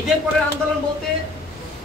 ঈদের পরের আন্দোলন বলতে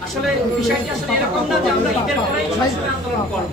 আসলে বিষয়টি আসলে এরকম না যে আমরা ঈদের পরেই সবসময় আন্দোলন করব।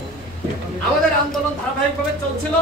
আমাদের আন্দোলন ধারাবাহিকভাবে চলছিল।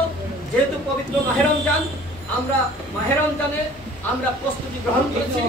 যেহেতু পবিত্র মাহে রমজান, আমরা মাহে রমজানে আমরা প্রস্তুতি গ্রহণ করেছি,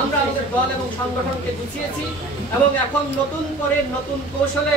আমরা আমাদের দল এবং সংগঠনকে গুছিয়েছি এবং এখন নতুন করে নতুন কৌশলে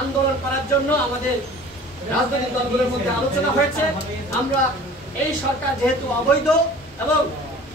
আন্দোলন করার জন্য আমাদের রাজনৈতিক দলগুলোর মধ্যে আলোচনা হয়েছে। আমরা এই সরকার যেহেতু অবৈধ এবং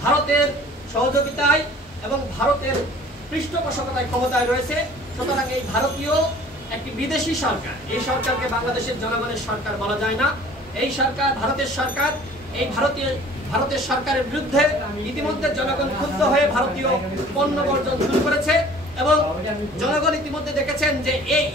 ভারতের সহযোগিতায় এবং ভারতের পৃষ্ঠপোষকতায় ক্ষমতায় রয়েছে, সুতরাং এই ভারতীয় একটি বিদেশি সরকার, এই সরকারকে বাংলাদেশের জনগণের সরকার বলা যায় না। এই সরকার ভারতের সরকার। এই ভারতের সরকারের বিরুদ্ধে ইতিমধ্যে জনগণ ক্ষুব্ধ হয়ে ভারতীয় পণ্য বর্জন শুরু করেছে এবং জনগণ ইতিমধ্যে দেখেছেন যে এই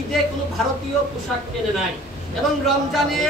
ঈদে কোনো ভারতীয় পোশাক কেনে নাই এবং রমজানে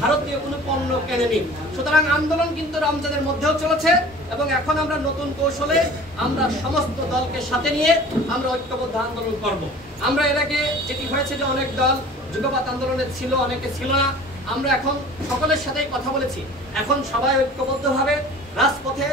ভারতীয় কোনো পণ্য কেনেনি। সুতরাং আন্দোলন কিন্তু রমজানের মধ্যেও চলেছে এবং এখন আমরা নতুন কৌশলে আমরা সমস্ত দলকে সাথে নিয়ে আমরা ঐক্যবদ্ধ আন্দোলন করব। আমরা এর আগে যেটি হয়েছে যে অনেক দল যুগপৎ আন্দোলনে ছিল, অনেকে ছিল না। আমরা এখন সকলের সাথেই কথা বলেছি, এখন সবাই ঐক্যবদ্ধভাবে রাজপথে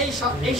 এই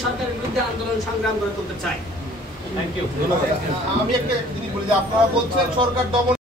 সরকারের বিরুদ্ধে আন্দোলন সংগ্রাম করে তুলতে চাই। আমি একটা জিনিস বলি যে আপনারা বলছেন সরকার দমন